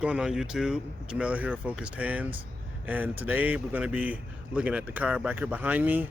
Going on YouTube? Jamel here, Focused Hands, and today we're going to be looking at the car back here behind me,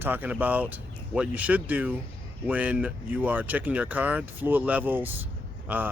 talking about what you should do when you are checking your car, fluid levels,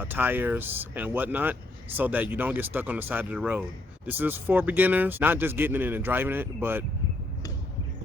tires, and whatnot, so that you don't get stuck on the side of the road. This is for beginners, not just getting in and driving it, but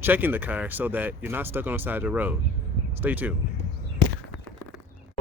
checking the car so that you're not stuck on the side of the road. Stay tuned.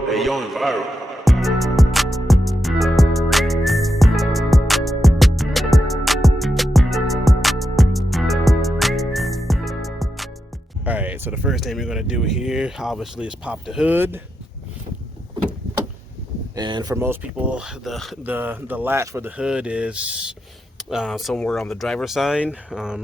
Hey, you're on viral. Alright, so the first thing we're going to do here, obviously, is pop the hood. And for most people, the latch for the hood is somewhere on the driver's side.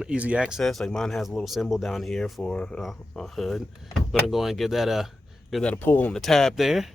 Easy access, like mine has a little symbol down here for a hood. I'm going to go and give that a pull on the tab there.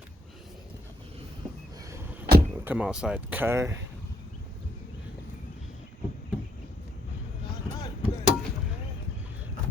Come outside the car.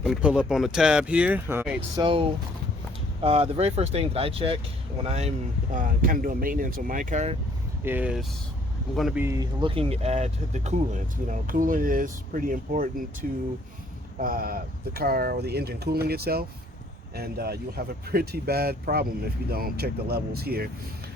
Let me pull up on the tab here. Alright, so the very first thing that I check when I'm kind of doing maintenance on my car is I'm going to be looking at the coolant. You know, coolant is pretty important to the car or the engine cooling itself, and you'll have a pretty bad problem if you don't check the levels here.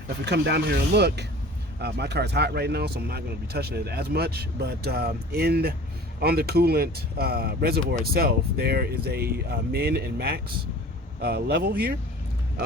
If we come down here and look, my car is hot right now, so I'm not going to be touching it as much, but on the coolant reservoir itself, there is a min and max level here.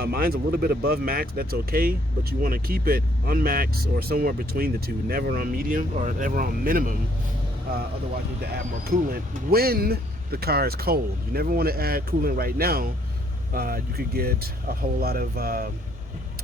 Mine's a little bit above max. That's okay, but you want to keep it on max or somewhere between the two, never on medium or never on minimum. Otherwise, you need to add more coolant when the car is cold. You never want to add coolant right now. You could get a whole lot of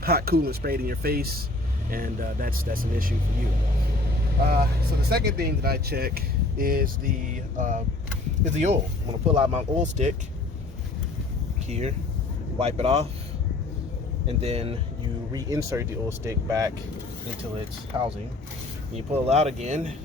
hot coolant sprayed in your face, and that's an issue for you. So the second thing that I check is the oil. I'm gonna pull out my oil stick here, wipe it off, and then you reinsert the oil stick back into its housing. And you pull it out again,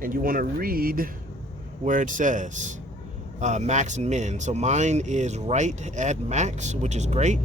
and you want to read where it says max and min. So mine is right at max, which is great.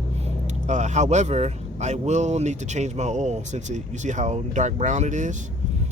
However, I will need to change my oil since you see how dark brown it is.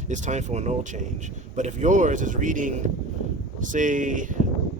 It's time for an oil change. But if yours is reading, say,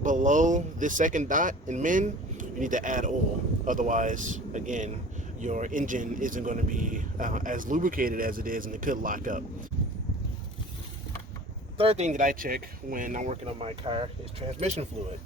below this second dot in min, you need to add oil. Otherwise, again, your engine isn't going to be as lubricated as it is, and it could lock up. Third thing that I check when I'm working on my car is transmission fluid.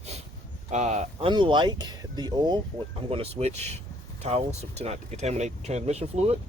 Unlike the oil, I'm going to switch towels to not contaminate transmission fluid.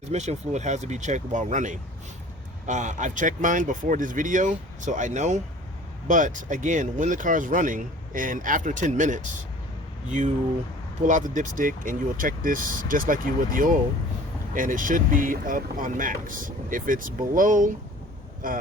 Transmission fluid has to be checked while running. I've checked mine before this video, so I know. But again, when the car is running and after 10 minutes, you pull out the dipstick and you will check this just like you would the oil, and it should be up on max. If it's below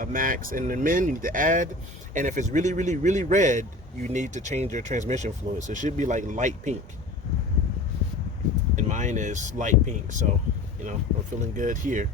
max and the min, you need to add. And if it's really, really, really red, you need to change your transmission fluid. So it should be like light pink. And mine is light pink, so you know, I'm feeling good here.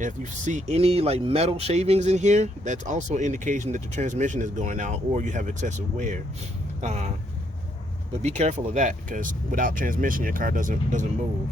And if you see any like metal shavings in here, that's also an indication that the transmission is going out or you have excessive wear. But be careful of that, because without transmission, your car doesn't move.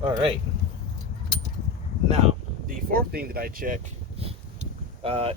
All right. Now, the fourth thing that I check,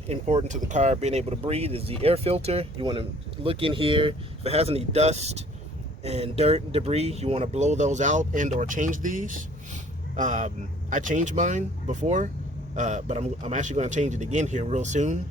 important to the car being able to breathe, is the air filter. You want to look in here. If it has any dust and dirt and debris, you want to blow those out and or change these. I changed mine before, but I'm actually going to change it again here real soon,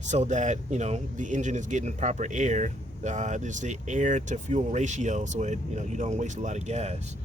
so that, you know, the engine is getting proper air. There's the air to fuel ratio, so it, you know, you don't waste a lot of gas.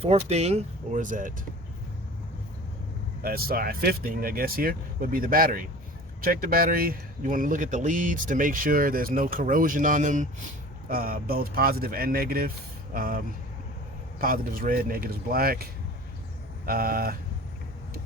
Fourth thing, or is that? Sorry, fifth thing, I guess here would be the battery. Check the battery. You want to look at the leads to make sure there's no corrosion on them, both positive and negative. Positive's red, negative's black.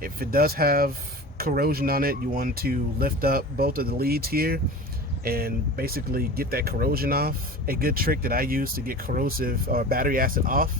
If it does have corrosion on it, you want to lift up both of the leads here and basically get that corrosion off. A good trick that I use to get corrosive or battery acid off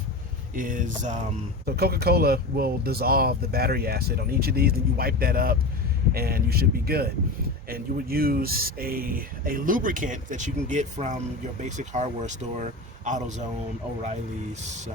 is so Coca-Cola will dissolve the battery acid on each of these, and you wipe that up and you should be good. And you would use a lubricant that you can get from your basic hardware store, AutoZone, O'Reilly's,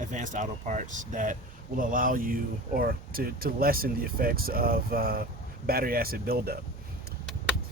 advanced auto parts that will allow you or to lessen the effects of battery acid buildup.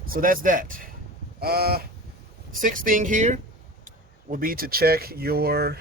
So that's that. Sixth thing here will be to check your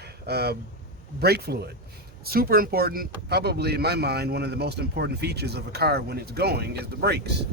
brake fluid. Super important, probably in my mind, one of the most important features of a car when it's going is the brakes.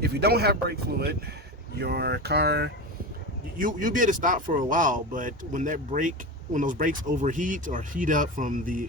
If you don't have brake fluid, your car, you'll be able to stop for a while, but when those brakes overheat or heat up from the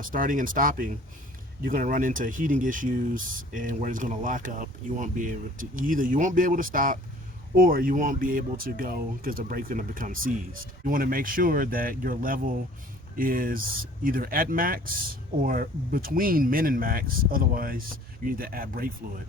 starting and stopping, you're going to run into heating issues, and where it's going to lock up. You won't be able to stop, or you won't be able to go because the brake's going to become seized. You want to make sure that your level is either at max or between min and max. Otherwise, you need to add brake fluid.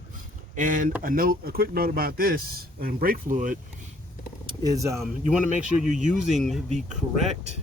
And a quick note about this brake fluid is you want to make sure you're using the correct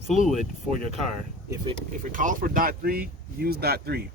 fluid for your car. If it calls for .3, use .3.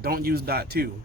Don't use .2.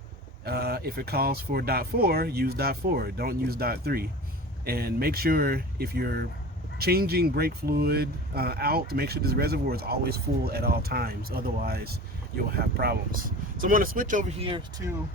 If it calls for .4, use .4. Don't use .3. And make sure if you're changing brake fluid out, to make sure this reservoir is always full at all times. Otherwise, you'll have problems. So I'm going to switch over here to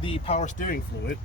the power steering fluid.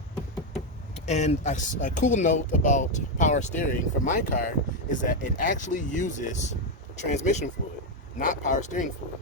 And a cool note about power steering for my car is that it actually uses transmission fluid, not power steering fluid.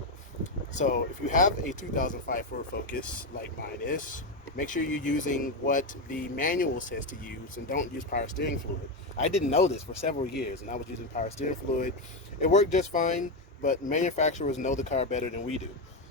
So if you have a 2005 Ford Focus like mine is, make sure you're using what the manual says to use and don't use power steering fluid. I didn't know this for several years, and I was using power steering fluid. It worked just fine, but manufacturers know the car better than we do.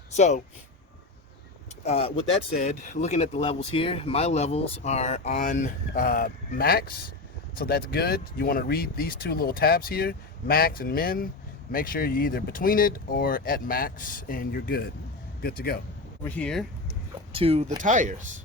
So with that said, looking at the levels here, my levels are on max, so that's good. You want to read these two little tabs here, max and min. Make sure you're either between it or at max, and you're good to go. Over here to the tires.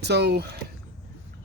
So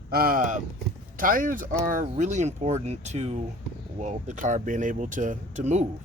tires are really important to, well, the car being able to move.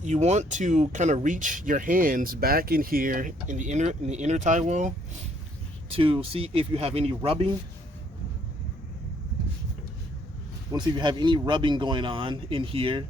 You want to kind of reach your hands back in here in the inner tie wall to see if you have any rubbing. Want to see if you have any rubbing going on in here,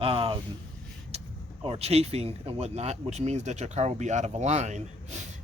or chafing and whatnot, which means that your car will be out of line.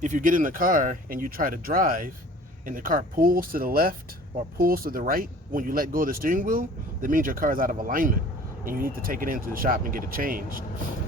If you get in the car and you try to drive and the car pulls to the left or pulls to the right when you let go of the steering wheel, that means your car is out of alignment and you need to take it into the shop and get it changed.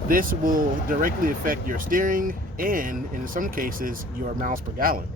This will directly affect your steering and, in some cases, your miles per gallon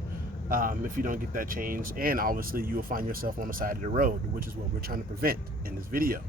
if you don't get that changed, and obviously you will find yourself on the side of the road, which is what we're trying to prevent in this video.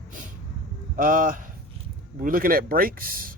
We're looking at brakes.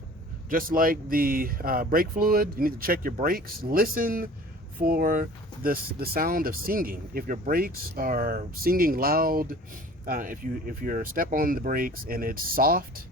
Just like the brake fluid, you need to check your brakes. Listen for the sound of singing. If your brakes are singing loud, if you step on the brakes and it's soft,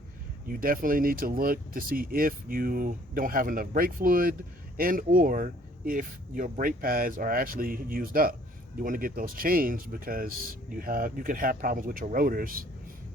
you definitely need to look to see if you don't have enough brake fluid, and or if your brake pads are actually used up. You want to get those changed because you could have problems with your rotors.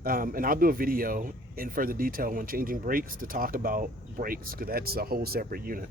And I'll do a video in further detail when changing brakes to talk about brakes, because that's a whole separate unit.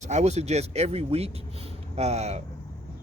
So I would suggest every week,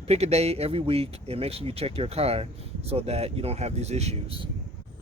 pick a day every week and make sure you check your car so that you don't have these issues.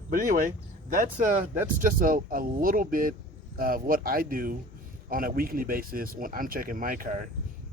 But anyway, that's just a little bit of what I do on a weekly basis when I'm checking my car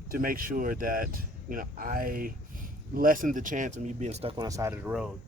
to make sure that I lessen the chance of me being stuck on the side of the road.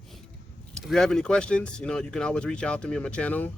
If you have any questions, you can always reach out to me on my channel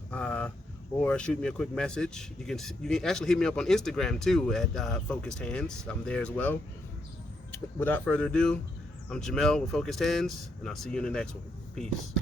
or shoot me a quick message. You can actually hit me up on Instagram too at Focused Hands. I'm there as well. Without further ado, I'm Jamel with Focused Hands, and I'll see you in the next one. Peace.